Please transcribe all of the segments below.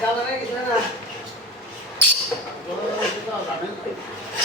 Gambarnya gimana?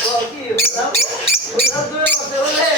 Oh, gitu. Udah tuh masih boleh.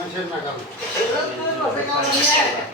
Masih nakal. Udah tuh masih kamunya.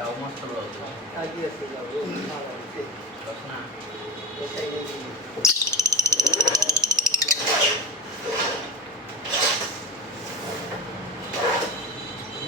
Tahu mas telur. Lagi sih kalau Terus nah.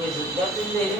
Juga tuh deh.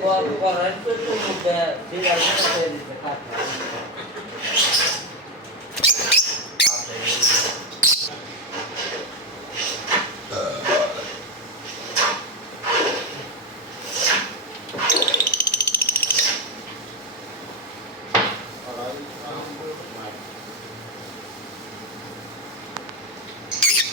Wah, keren tuh juga dia ada di dekat.